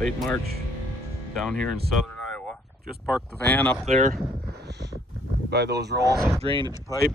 late March down here in southern Iowa. Just parked the van up there by those rolls of drainage pipe,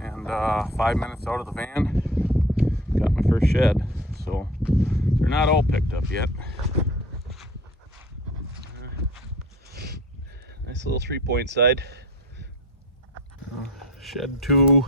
and 5 minutes out of the van, got my first shed. So they're not all picked up yet. Nice little 3-point side. Shed 2.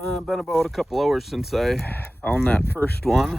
Been about a couple hours since I found that first one.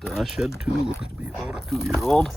But shed 2 looks to be about a 2-year-old.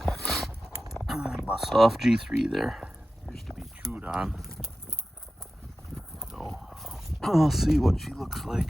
Bust off G3 there. Appears to be chewed on. So I'll see what she looks like.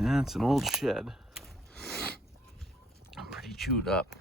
Yeah, it's an old shed. Pretty chewed up.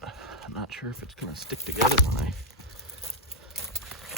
I'm not sure if it's gonna stick together when I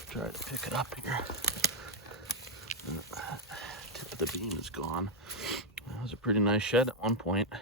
try to pick it up here. The tip of the beam is gone. That was a pretty nice shed at one point. A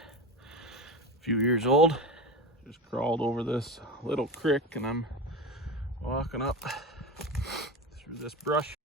few years old. Just crawled over this little creek, and I'm walking up through this brush,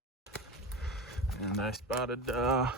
and I spotted a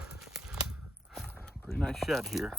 pretty nice shed here.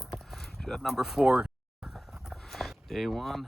Shed number 4. Day 1.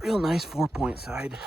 Real nice 4-point side.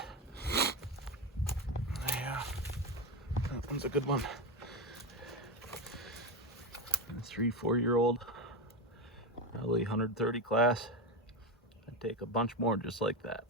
Yeah, that one's a good one. A 3-4-year-old, probably 130 class. I'd take a bunch more just like that.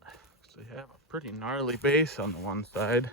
So they have a pretty gnarly base on the one side.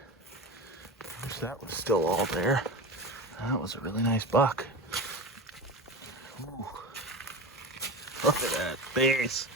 Wish that was still all there. That was a really nice buck. Ooh. Look at that base.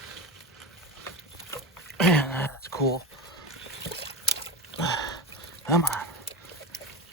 Man, that's cool. Come on.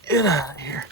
Get out of here.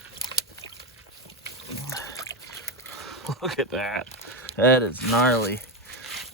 Look at that. That is gnarly.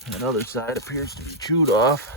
That other side appears to be chewed off.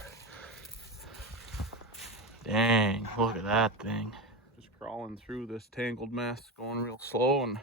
Dang, look at that thing. Just crawling through this tangled mess, going real slow, and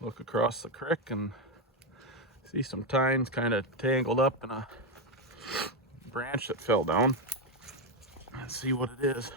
look across the creek and see some tines kind of tangled up in a branch that fell down. Let's see what it is.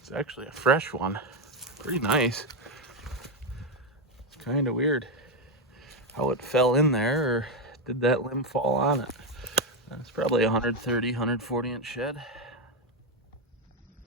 It's actually a fresh one. Pretty nice. It's kind of weird how it fell in there, or did that limb fall on it? That's probably a 130, 140 inch shed.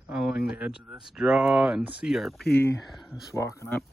Following the edge of this draw and CRP, just walking up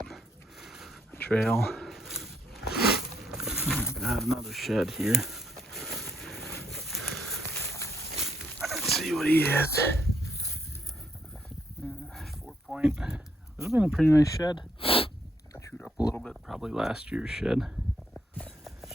a trail. I've got another shed here. Let's see what he is. 4-point. This has been a pretty nice shed. Chewed up a little bit, probably last year's shed.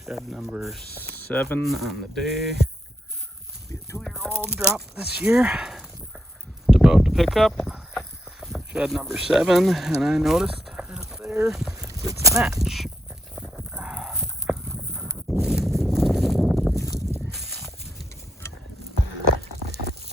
Shed number 7 on the day. Be a 2-year-old drop this year. It's about to pick up. Shed number 7, and I noticed right up there it's a match.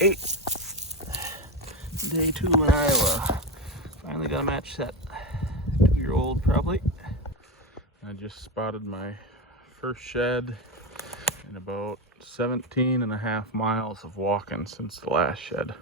Eight. Day 2 in Iowa. Finally got a match set. 2-year-old probably. I just spotted my first shed in about 17.5 miles of walking since the last shed.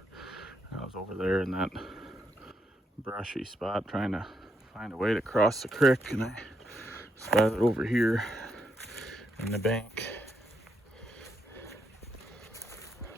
I was over there in that brushy spot trying to find a way to cross the creek, and I spotted it over here in the bank.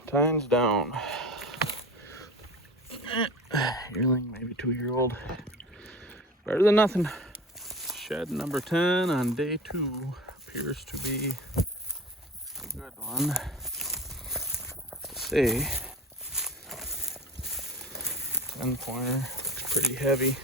Tines down. Yearling, maybe 2-year-old. Better than nothing. Shed number 10 on day 2 appears to be a good one. To say, 10-pointer, looks pretty heavy.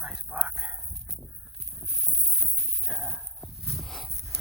Nice buck. Yeah,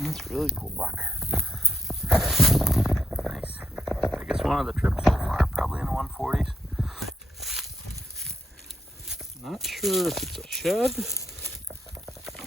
that's a really cool buck. Nice. I guess one of the trips so far, probably in the 140s. Not sure if it's a shed,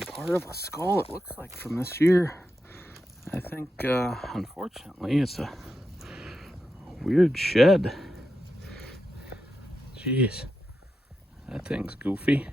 part of a skull it looks like from this year. I think, unfortunately, it's a weird shed. Jeez, that thing's goofy.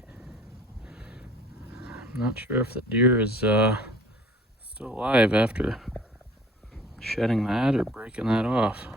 I'm not sure if the deer is still alive after shedding that or breaking that off.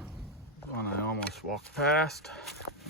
One I almost walked past,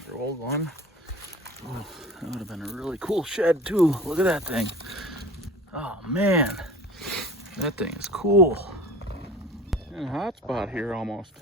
the old one. Oh, that would have been a really cool shed too. Look at that thing. Oh man, that thing is cool. And a hot spot here almost.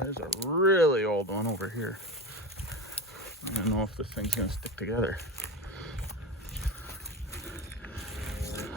There's a really old one over here. I don't know if this thing's gonna stick together.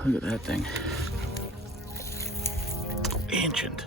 Look at that thing. Ancient.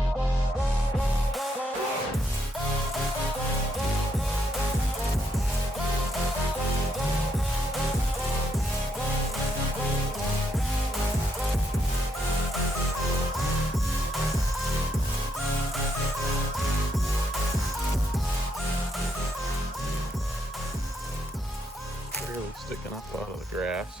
Sticking up out of the grass.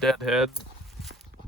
Deadhead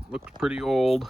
looks pretty old,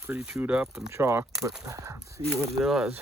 pretty chewed up and chalked, but let's see what it does.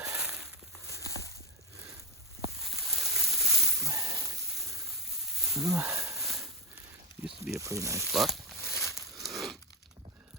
Used to be a pretty nice buck.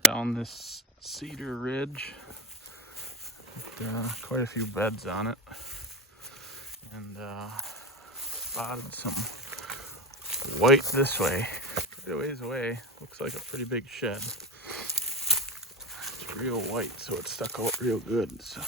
Down this cedar ridge, quite a few beds on it, and spotted some white this way, quite a ways away. Looks like a pretty big shed. It's real white, so it stuck out real good. So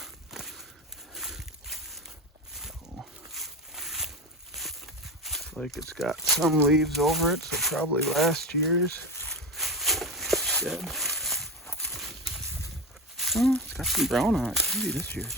like it's got some leaves over it, so probably last year's shed. Oh, it's got some brown on it. Maybe this year's.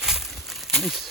Nice.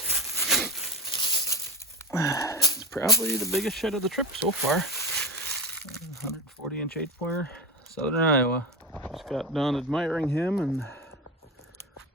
It's probably the biggest shed of the trip so far. 140-inch 8-pointer, Southern Iowa. Just got done admiring him and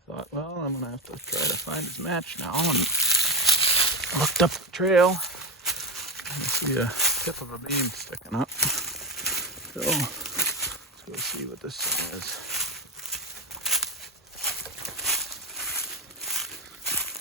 thought, well, I'm gonna have to try to find his match now, and looked up the trail and I see a tip of a beam sticking up. So let's go see what this thing is.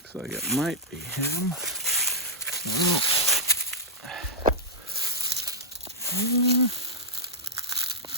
Looks like it might be him. Well,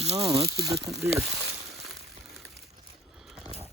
no, that's a different deer.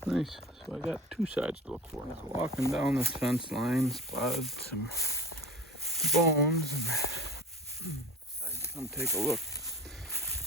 Nice. So I got two sides to look for. So walking down this fence line, spotted some bones, and decided to come take a look.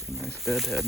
A nice deadhead.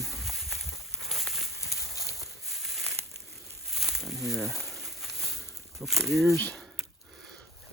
Been here a couple of years.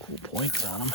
Cool points on them.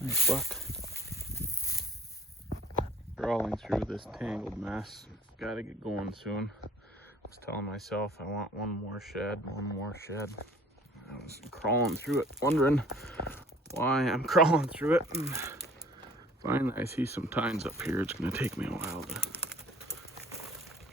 Nice buck. Crawling through this tangled mess. Gotta get going soon. I was telling myself I want one more shed. I was crawling through it, wondering why I'm crawling through it, and finally I see some tines up here. It's gonna take me a while to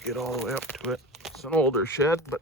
get all the way up to it. It's an older shed, but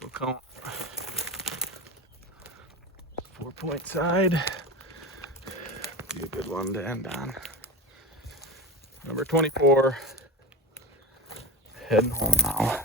we'll count. 4-point side. Be a good one to end on. Number 24. Heading home now.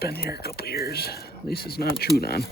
Been here a couple years. At least it's not chewed on.